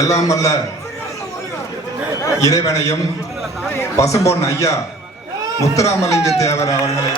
எல்லாம் வல்ல இறைவனையும் பசும்பொன் ஐயா முத்துராமலிங்க தேவர் அவர்களை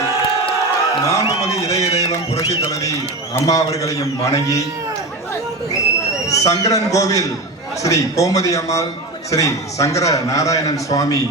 மாண்புமிகு இதய தெய்வம் புரட்சி தலைவி அம்மா அவர்களையும் வணங்கி சங்கரன் கோவில் ஸ்ரீ கோமதி அம்மாள் ஸ்ரீ சங்கர நாராயணன் சுவாமி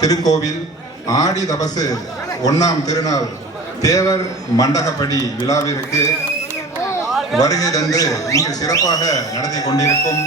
திருக்கோவில் ஆடி தபசு 1ஆம் திருநாள் தேவர் மண்டகப்படி விழாவிற்கு வருகை தந்து இங்கு சிறப்பாக நடத்தி கொண்டிருக்கும்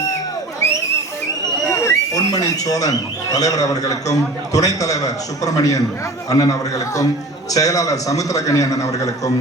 பொன்மணி சோழன் தலைவர் அவர்களுக்கும் துணைத் தலைவர் சுப்பிரமணியன் அண்ணன் அவர்களுக்கும் செயலாளர் சமுத்திரகனி அண்ணன் அவர்களுக்கும்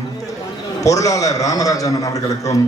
பொருளாளர் ராமராஜ் அண்ணன் அவர்களுக்கும்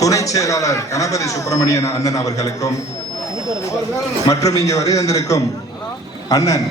துணை செயலாளர் கணபதி சுப்பிரமணியன் அண்ணன் அவர்களுக்கும் மற்றும் இங்கே வருகை தந்திருக்கும் அண்ணன்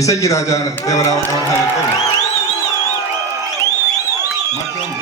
இசைக்கு ராஜா தேவர் அவர்களுக்கும் மற்றும்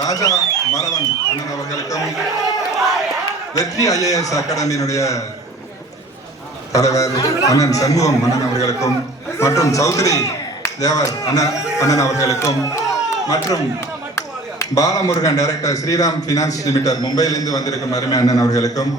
ராஜா மரவன் அண்ணன் அவர்களுக்கும் வெற்றி ஐஏஎஸ் அகாடமியினுடைய தலைவர் அண்ணன் சண்முகம் அண்ணன் அவர்களுக்கும் மற்றும் சௌத்ரி தேவர் அண்ணன் அவர்களுக்கும் மற்றும் Balamurugan director Shriram finance limited மும்பையிலிருந்து வந்திருக்கும் அருமை அண்ணன் அவர்களுக்கும்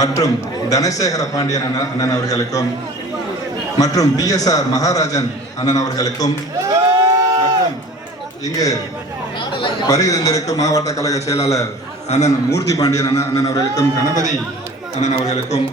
மற்றும் தனசேகர பாண்டியன் அண்ணன் அவர்களுக்கும் மற்றும் பிஎஸ்ஆர் மகாராஜன் அண்ணன் அவர்களுக்கும் மற்றும் இங்கு வருகை தந்திருக்கும் மாவட்ட கழக செயலாளர் அண்ணன் மூர்த்தி பாண்டியன் அண்ணன் அவர்களுக்கும் கணபதி அண்ணன் அவர்களுக்கும்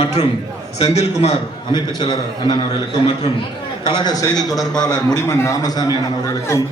மற்றும் செந்தில்குமார் அமைப்பு செயலாளர் அண்ணன் அவர்களுக்கும் மற்றும் கழக செய்தி தொடர்பாளர் முடிமன் ராமசாமி அண்ணன் அவர்களுக்கும்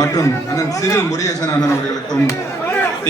மற்றும் அண்ணன் சிவில் முருகேசன் அண்ணன் அவர்களுக்கும்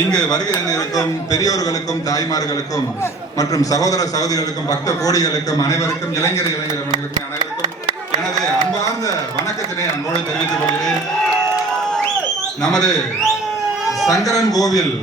இங்கு வருகை தந்திருக்கும் பெரியோர்களுக்கும் தாய்மார்களுக்கும் மற்றும் சகோதர சகோதரிகளுக்கும் பக்த கோடிகளுக்கும் அனைவருக்கும் இளைஞர்களுக்கும் அனைவருக்கும் எனது அன்பார்ந்த வணக்கத்தினை அன்போடு தெரிவித்துக் கொள்கிறேன். நமது சங்கரன் கோவில்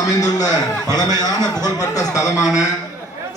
அமைந்துள்ள பழமையான புகழ்பெற்ற ஸ்தலமான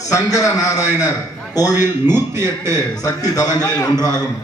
சங்கர நாராயணர் கோவில் 108 சக்தி தலங்களில் ஒன்றாகும்.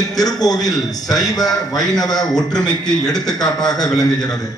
இத்திருக்கோவில் சைவ வைணவ ஒற்றுமைக்கு எடுத்துக்காட்டாக விளங்குகிறது.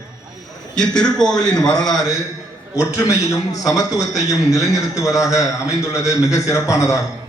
இத்திருக்கோவிலின் வரலாறு ஒற்றுமையையும் சமத்துவத்தையும் நிலைநிறுத்துவதாக அமைந்துள்ளது மிக சிறப்பானதாகும்.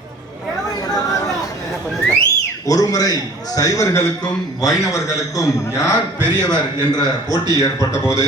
ஒருமுறை சைவர்களுக்கும் வைணவர்களுக்கும் யார் பெரியவர் என்ற போட்டி ஏற்பட்ட போது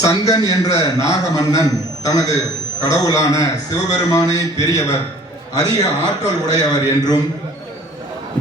சங்கன் என்ற நாகமன்னன் தனது கடவுளான சிவபெருமானே பெரியவர், அதிக ஆற்றல் உடையவர் என்றும்,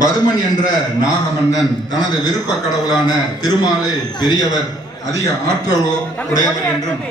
பதுமன் என்ற நாகமன்னன் தனது விருப்ப கடவுளான திருமாலே பெரியவர், அதிக ஆற்றல் உடையவர் என்றும்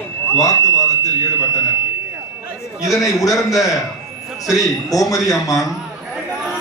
வாக்குவாதத்தில் ஈடுபட்டனர். இதனை உணர்ந்த ஸ்ரீ கோமதி அம்மான்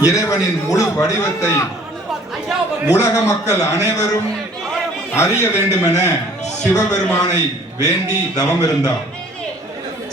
இறைவனின் முழு வடிவத்தை உலக மக்கள் அனைவரும் அறிய வேண்டுமென சிவபெருமானை வேண்டி தவம் இருந்தார்.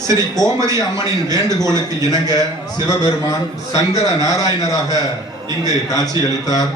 ஸ்ரீ கோமதி அம்மனின் வேண்டுகோளுக்கு இணங்க சிவபெருமான் சங்கர நாராயணராக இங்கு காட்சியளித்தார்.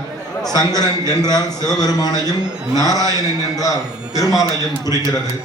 சங்கரன் என்றால் சிவபெருமானையும், நாராயணன் என்றால் திருமாலையும் குறிக்கிறது.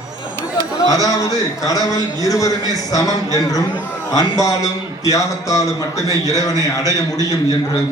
அதாவது கடவுள் இருவருமே சமம் என்றும் அன்பாலும் தியாகத்தாலும் மட்டுமே இறைவனை அடைய முடியும் என்றும்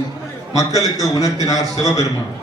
மக்களுக்கு உணர்த்தினார் சிவபெருமான்.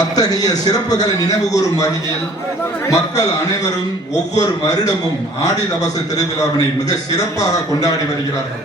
அத்தகைய சிறப்புகளை நினைவுகூரும் வகையில் மக்கள் அனைவரும் ஒவ்வொரு வருடமும் ஆடி தபசு திருவிழாவினை மிக சிறப்பாக கொண்டாடி வருகிறார்கள்.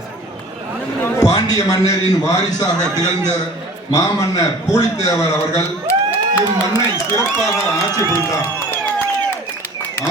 பாண்டிய மன்னரின் வாரிசாக திகழ்ந்த மாமன்னர் பூலித்தேவர் அவர்கள் இம்மண்ணை சிறப்பாக ஆட்சி புரிந்தார்.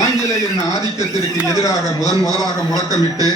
ஆங்கிலேயரின் ஆதிக்கத்திற்கு எதிராக முதலாக முழக்கமிட்டு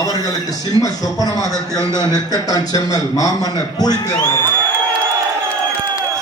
அவர்களுக்கு சிம்ம சொப்பனமாக திகழ்ந்த நெற்கட்டான் செம்மல் மாமன்னர் பூலித்தேவர்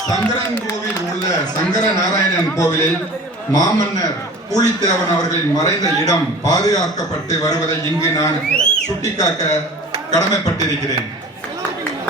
சங்கரன் கோவில் உள்ள சங்கர நாராயணன் கோவிலில் மாமன்னர் பூலித்தேவன் அவர்களின் மறைந்த இடம் பாதுகாக்கப்பட்டு வருவதை இங்கு நான் சுட்டிக்காட்ட கடமைப்பட்டிருக்கிறேன்.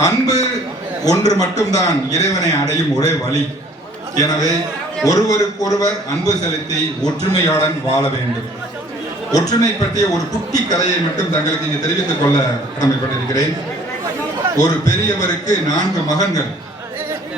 அன்பு ஒன்று மட்டும்தான் இறைவனை அடையும் ஒரே வழி. எனவே ஒருவருக்கொருவர் அன்பு செலுத்தி ஒற்றுமையுடன் வாழ வேண்டும். ஒற்றுமை பற்றிய ஒரு குட்டி கதையை மட்டும் தங்களுக்கு இங்கு தெரிவித்துக் கொள்ள கடமைப்பட்டிருக்கிறேன். ஒரு பெரியவருக்கு 4 மகன்கள்.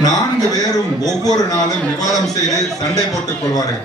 4 பேரும் ஒவ்வொரு நாளும் விவாதம் செய்து சண்டை போட்டுக் கொள்வார்கள்.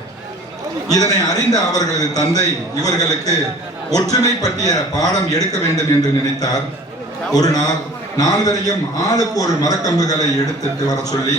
இதனை அறிந்த அவர்களது தந்தை இவர்களுக்கு ஒற்றுமை பற்றிய பாடம் எடுக்க வேண்டும் என்று நினைத்தார். ஒரு நாள் 4 பேரையும் ஆளுக்கு ஒரு மரக்கம்புகளை எடுத்துட்டு வர சொல்லி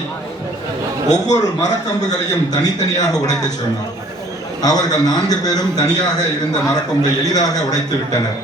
ஒவ்வொரு மரக்கம்புகளையும் தனித்தனியாக உடைக்க சொன்னார். அவர்கள் 4 பேரும் தனியாக இருந்த மரக்கம்பை எளிதாக உடைத்து விட்டனர்.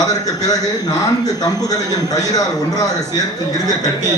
அதற்கு பிறகு 4 கம்புகளையும் கயிறால் ஒன்றாக சேர்த்து இறுக கட்டி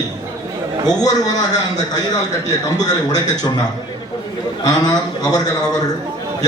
ஒவ்வொருவராக அந்த கயிறால் கட்டிய கம்புகளை உடைக்க சொன்னார். ஆனால் அவர்கள்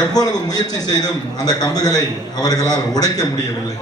எவ்வளவு முயற்சி செய்தும் அந்த கம்புகளை அவர்களால் உடைக்க முடியவில்லை.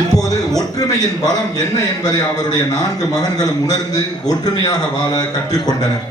இப்போது ஒற்றுமையின் பலம் என்ன என்பதை அவருடைய 4 மகன்களும் உணர்ந்து ஒற்றுமையாக வாழ கற்றுக்கொண்டனர்.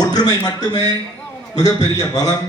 ஒற்றுமை மட்டுமே மிகப்பெரிய பலம்.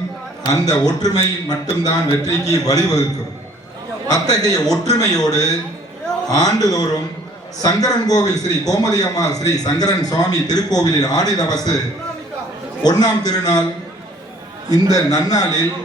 அந்த ஒற்றுமை மட்டும்தான் வெற்றிக்கு வழிவகுக்கும். அத்தகைய ஒற்றுமையோடு ஆண்டுதோறும் சங்கரன் கோவில் ஸ்ரீ கோமதி அம்மாள் ஸ்ரீ சங்கரன் சுவாமி திருக்கோவிலில் ஆடி தபசு 1ஆம் திருநாள் இந்த நன்னாளில்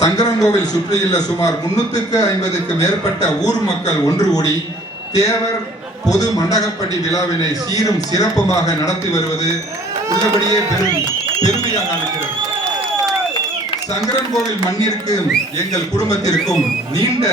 சங்கரன்கோவில் சுற்றியுள்ள சுமார் 350க்கு மேற்பட்ட ஊர் மக்கள் ஒன்று கூடி தேவர் பொது மண்டகப்பட்டி விழாவினை சீரும் சிறப்புமாக நடத்தி வருவது உள்ளபடியே பெருமையாக இருக்கிறது. சங்கரன்கோவில் மண்ணிற்கும் எங்கள் குடும்பத்திற்கும் நீண்ட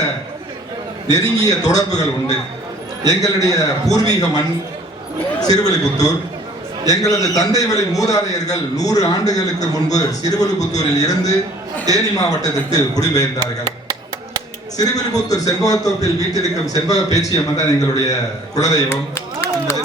நெருங்கிய தொடர்புகள் உண்டு. எங்களுடைய பூர்வீக மண் சிறுவில்லிபுத்தூர். எங்களது தந்தை வழி மூதாதையர்கள் 100 ஆண்டுகளுக்கு முன்பு சிறுவில்லிபுத்தூரில் இருந்து தேனி மாவட்டத்திற்கு குடிபெயர்ந்தார்கள். சிறுவில்லிபுத்தூர் செண்பகத்தோப்பில் வீட்டிற்கும் செண்பக பேச்சியம்மன் தான் எங்களுடைய குலதெய்வம் என்பதை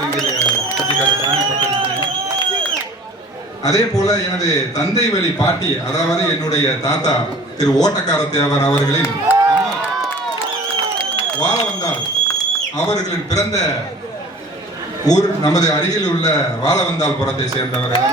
அதே போல எனது தந்தை வழி பாட்டி, அதாவது என்னுடைய தாத்தா திரு ஓட்டக்கார தேவர் அவர்களின் வாழ வந்தால் அவர்களின் பிறந்த ஊர் நமது அருகில் உள்ள வாழவந்தால் புறத்தை சேர்ந்தவர்கள்.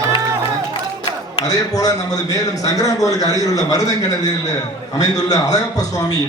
அதே போல நமது மேலும் சங்கரன் கோவிலுக்கு அருகில் உள்ள மருதங்கிணறில் அமைந்துள்ள அழகப்ப சுவாமி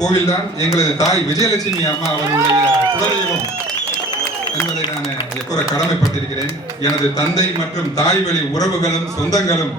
கோவில் தான் எங்களது தாய் விஜயலட்சுமி அம்மா அவர்களுடைய குலதெய்வம் என்பதை நான் கூற கடமைப்பட்டிருக்கிறேன். எனது தந்தை மற்றும் தாய் வழி உறவுகளும் சொந்தங்களும்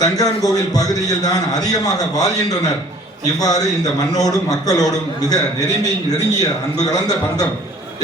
சங்கரன் கோவில் பகுதியில் தான் அதிகமாக வாழ்கின்றனர். இவ்வாறு இந்த மண்ணோடும் மக்களோடும் மிக நெருங்கிய அன்பு கலந்த பந்தம்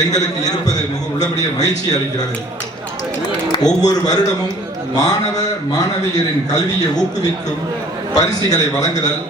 எங்களுக்கு இருப்பது உள்ளபடியே மகிழ்ச்சி அளிக்கிறது. ஒவ்வொரு வருடமும் மாணவியரின் கல்வியை ஊக்குவிக்கும் பரிசுகளை வழங்குதல்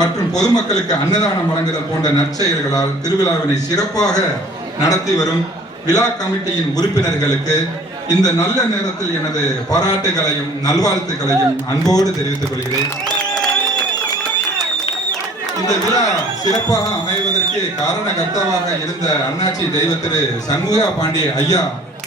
மற்றும் பொதுமக்களுக்கு அன்னதானம் வழங்குதல் போன்ற நற்செயல்களால் திருவிழாவினை சிறப்பாக நடத்தி வரும் விழா கமிட்டியின் உறுப்பினர்களுக்கு இந்த நல்ல நேரத்தில் எனது பாராட்டுகளையும் நல்வாழ்த்துக்களையும் அன்போடு தெரிவித்துக் கொள்கிறேன். இந்த விழா சிறப்பாக அமைவதற்கு காரணகர்த்தாவாக இருந்த அண்ணாச்சி தெய்வ திரு சண்முகா பாண்டிய ஐயா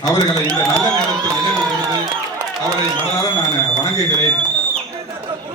அவர்களை இந்த நல்ல நேரத்தில் நினைவு கூர்ந்து அவரை மனதார நான் வணங்குகிறேன்.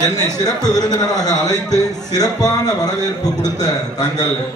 என்னை சிறப்பு விருந்தினராக அழைத்து சிறப்பான வரவேற்பு கொடுத்த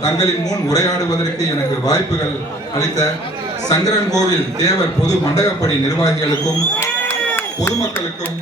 தங்களின் முன் உரையாடுவதற்கு எனக்கு வாய்ப்புகள் அளித்த சங்கரன் கோவில் தேவர் பொது மண்டகப்படி நிர்வாகிகளுக்கும் பொதுமக்களுக்கும்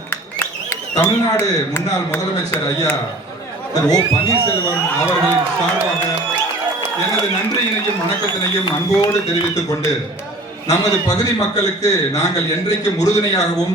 தமிழ்நாடு முன்னாள் முதலமைச்சர் ஐயா திரு ஓ பன்னீர்செல்வம் அவர்களின் சார்பாக எனது நன்றியினையும் வணக்கத்தினையும் அன்போடு தெரிவித்துக் கொண்டு நமது பகுதி மக்களுக்கு நாங்கள் என்றைக்கும் உறுதுணையாகவும்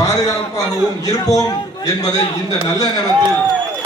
பாதுகாப்பாகவும் இருப்போம் என்பதை இந்த நல்ல நேரத்தில்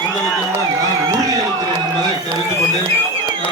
உங்களுக்கு நான் உறுதியளிக்கிறேன் என்பதை தெரிவித்துக் கொண்டு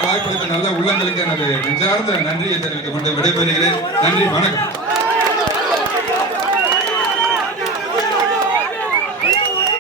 வாய்ப்பளித்த நல்ல உள்ளங்களுக்கு எனது நெஞ்சார்ந்த நன்றியை தெரிவித்துக் கொண்டு விடைபெறுகிறேன். நன்றி, வணக்கம்.